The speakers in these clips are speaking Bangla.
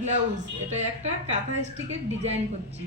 ব্লাউজ, এটা একটা কাঁথা স্টিকের ডিজাইন করছি।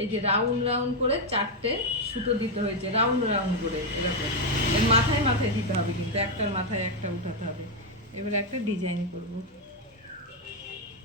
এই যে রাউন্ড রাউন্ড করে 4টে সুতো দিতে হয়েছে, রাউন্ড রাউন্ড করে এরকম। এর মাথায় মাথায় দিতে হবে, কিন্তু একটার মাথায় একটা উঠাতে হবে। এবারে একটা ডিজাইন করব,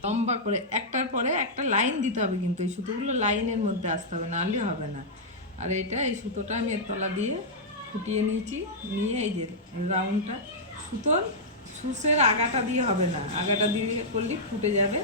লম্বা করে একটার পরে একটা লাইন দিতে হবে, কিন্তু এই সুতোগুলো লাইনের মধ্যে আসতে হবে, নাহলে হবে না। আর এই সুতোটা আমি এর তলা দিয়ে ফুটিয়ে নিয়েছি, নিয়ে এই যে রাউন্ডটা সুতোর সুসের আগাটা দিয়ে হবে না, আগাটা দিয়ে করলে ফুটে যাবে।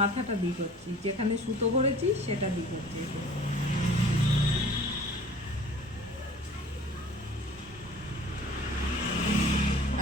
মাথাটা দিয়ে করছি, যেখানে সুতো ভরেছি সেটা দিয়ে করছি।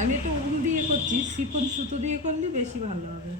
আমি একটু উল দিয়ে করছি, শিফন সুতো দিয়ে করলে বেশি ভালো হবে।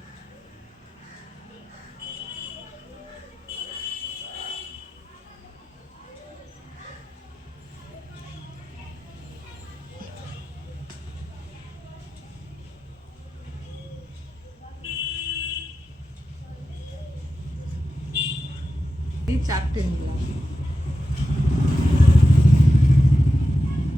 এই 4টে নিলাম,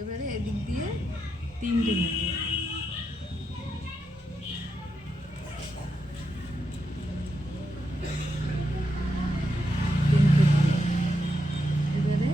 এবারে এদিক দিয়ে 3টে নিব। এবারে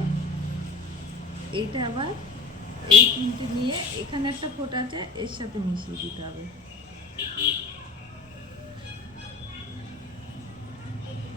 এইটা আবার এই 3টে নিয়ে এখানে একটা ফোঁটা আছে, এর সাথে মিশিয়ে দিতে হবে।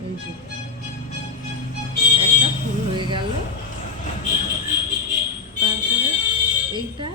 এই যে একটা ফুল হয়ে গেল। তারপরে এইটা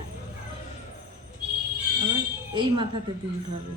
আবার এই মাথাতে তুলতে হবে,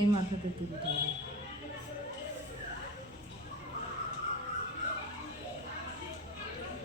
এই মাথাতে তুলতে হবে।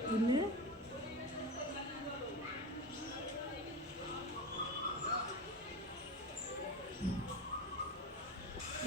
তুলে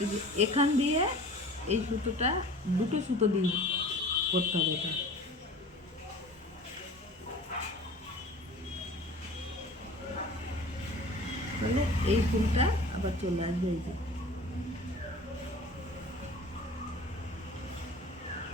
এই যে এখান দিয়ে এই সুতোটা, দুটো সুতো দিয়ে করতে হবে এটা। তাহলে এই ফুলটা আবার চলে আসবে।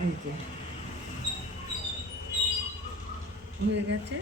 এই যে হয়ে গেছে,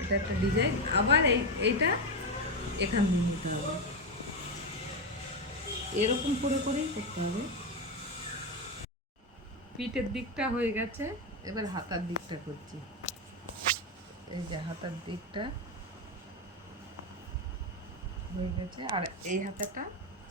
এটা একটা ডিজাইন। আবার এইটা এখান দিয়ে নিতে হবে, এরকম করে করেই করতে হবে। পিঠের দিকটা হয়ে গেছে, এবার হাতার দিকটা করছি। এই যে হাতার দিকটা হয়ে গেছে, আর এই হাতাটা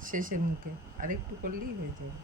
শেষের মুখে আর একটু করলেই হয়ে যাবে।